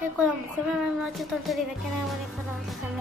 היי כולם, ברוכים אלינו לטיוטון שלי, וכן היום אני חוזרת לכם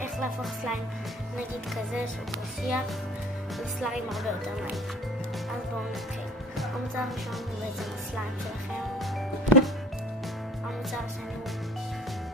איך להפוך סליים נגיד כזה שהוא קשיח לסליים הרבה יותר נעים. אז בואו נתחיל. המוצר הראשון הוא בעצם הסליים שלכם. המוצר השני הוא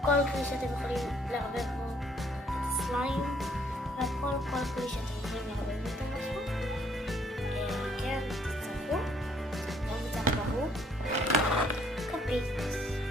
כל כלי שאתם יכולים לערבב בו את הסליים, וכל כלי שאתם יכולים לערבב איתם משהו. כן, תצטרכו. המוצר הבא הוא כפית.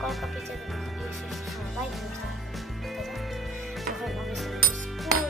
כל כפית שאתם יכולים שיש לכם בבית ומצטרך כזה. יכולים גם לסיים בספוי,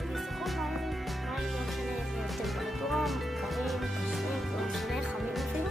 ובספוי מים לא משנה איזה טמפרטורה, קרים, קשים, לא משנה, חמים אפילו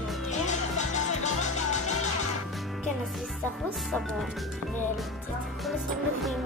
יותר. כן, אז תצטרכו סבון, ותצטרכו לשים בפנים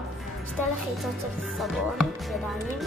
שתי לחיצות של סבון ידיים,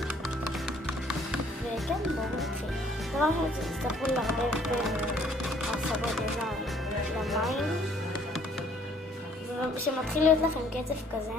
וכן, בואו נתחיל. דבר ראשון תצטרכו לערבב בין הסבון ידיים למים, וכשמתחיל להיות לכם קצף כזה,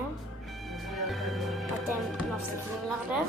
אתם מפסיקים לערבב,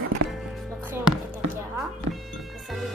לוקחים את הקערה ושמים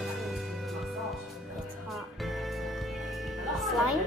את הסליים.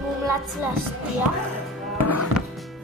מומלץ להשטיח,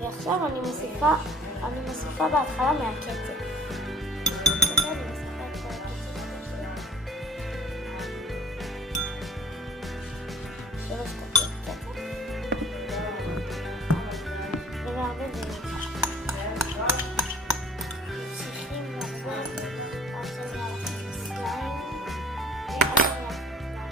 ועכשיו אני מוסיפה בהתחלה מהקצף.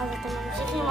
אז אתם ממשיכים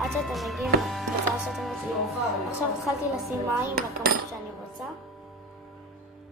עד שאתם מגיעים לתוצאה שאתם רוצים. עכשיו התחלתי לשים מים בכמות שאני רוצה,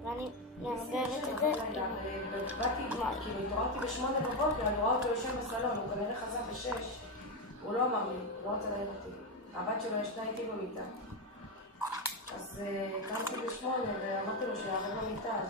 ואני מערבבת את זה עם מים. התעוררתי ב8 בבוקר, אני רואה אותו יושב בסלון, הוא כנראה חזר ב6. הוא לא אמר לי, הוא לא רוצה להעיר אותי. הבת שלו ישנה איתי במיטה. אז קמתי ב8 ואמרתי לו שיערב במיטה.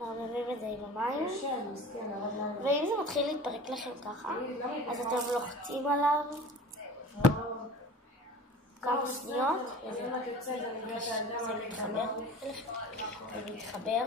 מערבבים את זה עם המים, ואם זה מתחיל להתפרק לכם ככה, אז אתם לוחצים עליו כמה שניות, זה מתחבר,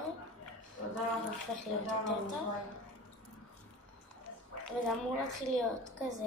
הופך להיות יותר טוב, וזה אמור להתחיל להיות כזה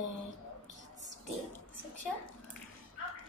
קצפי, סוג של.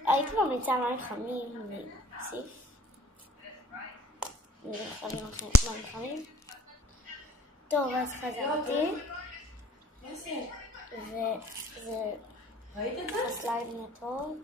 הייתי ממליצה מים חמים להוסיף. טוב, אז חזרתי, וזה הסליים נהיה טוב,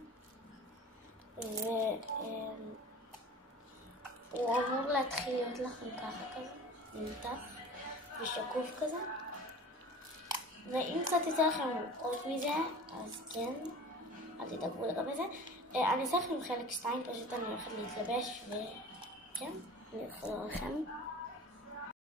והוא אמור להתחיל להיות לכם ככה כזה, נמתח ושקוף כזה, ואם קצת יצא לכם עוד מזה, אז כן, אל תדאגו לגבי זה. אני אעשה לכם חלק 2, פשוט אני הולכת להתלבש וכן, אני אחזור לכם.